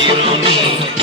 চিরুনি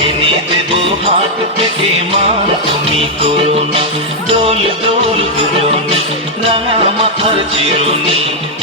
এনে দেব হাত থেকে মান তুমি করো না। দোল দোল দুলনি রাঙা মাথার চিরুনি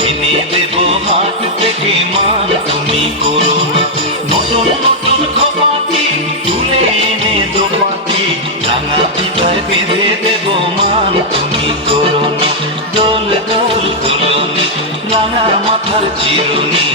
এনে দেব হাত থেকে মান তুমি করো না। নতুন নতুন খোপাটি তুলে এনে দোপাটি রাঙা ফিতায় বেঁধে দেব মান তুমি করো না। দোল দোল দুলনি রাঙা মাথার চিরুনি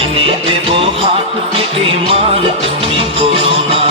এনে দেব হাত থেকে মান তুমি করো না।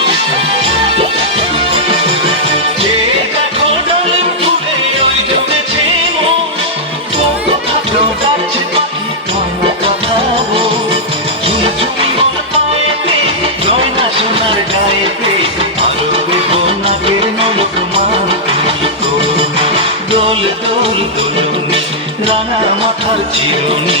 দোল দোল দুলনি রাঙা মাথার চিরুনি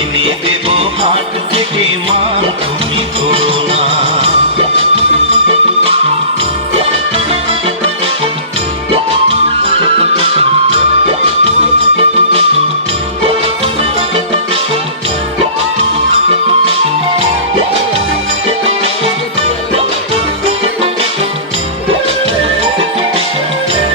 এনে দেব হাত থেকে মান তুমি করো না।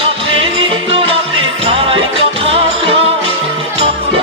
সাথে নিত্য রাতে তারাই কথা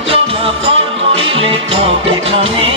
জনা পার হইলে কাউকে কানে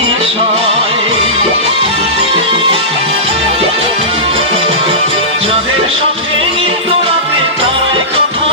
যাদের সাথে নিত্য রাতে তারাই কথা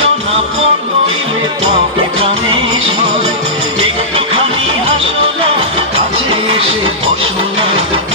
জনা পার হইলে কাউকে কানে একটুখানি হাসো না কাছে এসে বসো না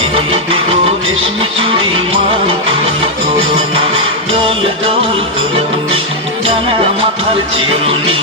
এনে দেব রেশমি চুড়ি মান তুমি করো না। দোল দোল দুলনি রাঙা মাথার চিরুনি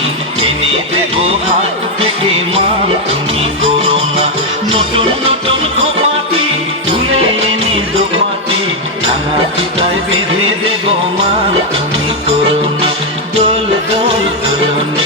এনে দেব হাত থেকে মান তুমি করো না। নতুন নতুন খোপাটি তুলে এনে দোপাটি রাঙা ফিতায় বেঁধে দেব মান তুমি করো না। দোল দোল দুলনি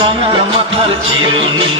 রাঙা মাথার চিরুনি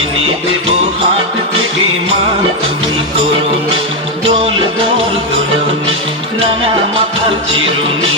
এনে দেব হাত থেকে মান তুমি করো না। দোল দোল দুলনি রাঙা মাথার চিরুনি